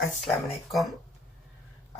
अस्सलाम वालेकुम।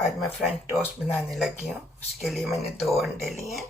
आज मैं फ्रेंच टोस्ट बनाने लगी हूँ। उसके लिए मैंने 2 अंडे लिए हैं,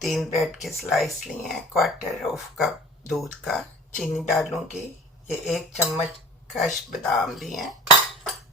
3 ब्रेड के स्लाइस लिए हैं, क्वार्टर ऑफ कप दूध का, चीनी डालूँगी। ये 1 चम्मच क्रश बादाम लिए हैं,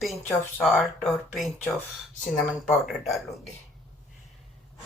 पिंच ऑफ सॉल्ट और पिंच ऑफ सिनेमन पाउडर डालूँगी।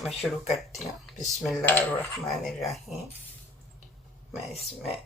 मैं शुरू करती हूँ। बिस्मिल्लाहिर्रहमानिर्रहीम। मैं इसमें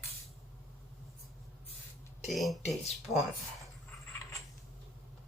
3 टीस्पून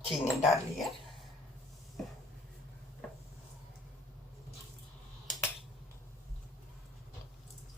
चीनी डाली है,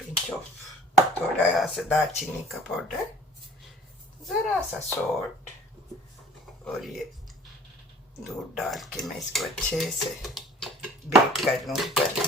पिंच ऑफ थोड़ा सा दालचीनी का पाउडर, ज़रा सा सॉल्ट और ये दूध डाल के मैं इसको अच्छे से बीट कर लूँगी। पहले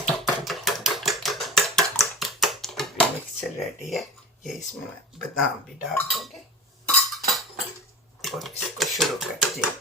मिक्सचर रेडी है। ये इसमें मैं बादाम भी डाल दूँगी और इसको शुरू करती हूँ।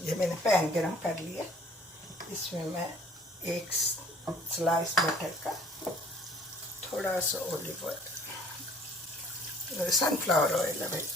ये मैंने पैन गरम कर लिया। इसमें मैं 1 स्लाइस बटर का, थोड़ा सा ऑलिव ऑयल, सनफ्लावर ऑयल है भाई,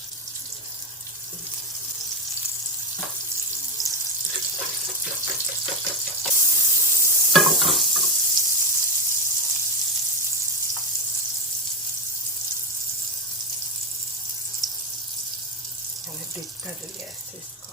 मैंने डिप कर लिया ऐसे। इसको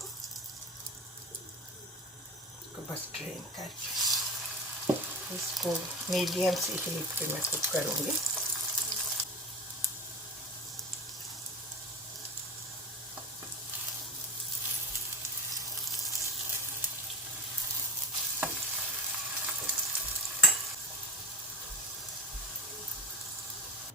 बस ड्रेन करके इसको मीडियम सी हीट पे मैं कुक करूँगी।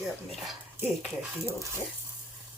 ये अब मेरा एक रेडी हो गया।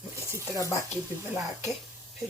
मैं इसी तरह बाकी भी बना के फिर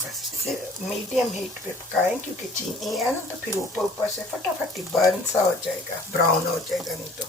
बस इसे मीडियम हीट पे पकाएं, क्योंकि चीनी है ना, तो फिर ऊपर ऊपर से फटाफट बर्न सा हो जाएगा, ब्राउन हो जाएगा नहीं तो।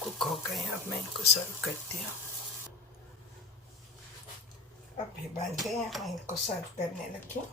कुक हो गए हैं। अब मैं इनको सर्व करती हूँ। अभी बन गए हैं, मैं इनको सर्व करने लगी हूँ।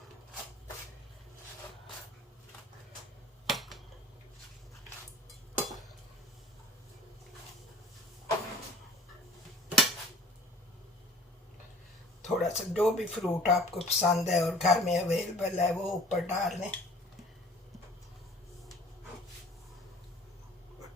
थोड़ा सा जो भी फ्रूट आपको पसंद है और घर में अवेलेबल है वो ऊपर डाल लें।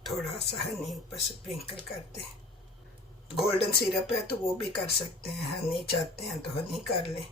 थोड़ा सा हनी ऊपर से स्प्रिंकल करते हैं। गोल्डन सिरप है तो वो भी कर सकते हैं, हनी चाहते हैं तो हनी कर लें,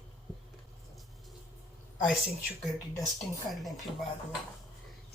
आइसिंग शुगर की डस्टिंग कर लें फिर बाद में।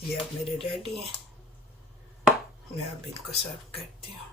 ये अब मेरे रेडी हैं। मैं अब इनको सर्व करती हूँ।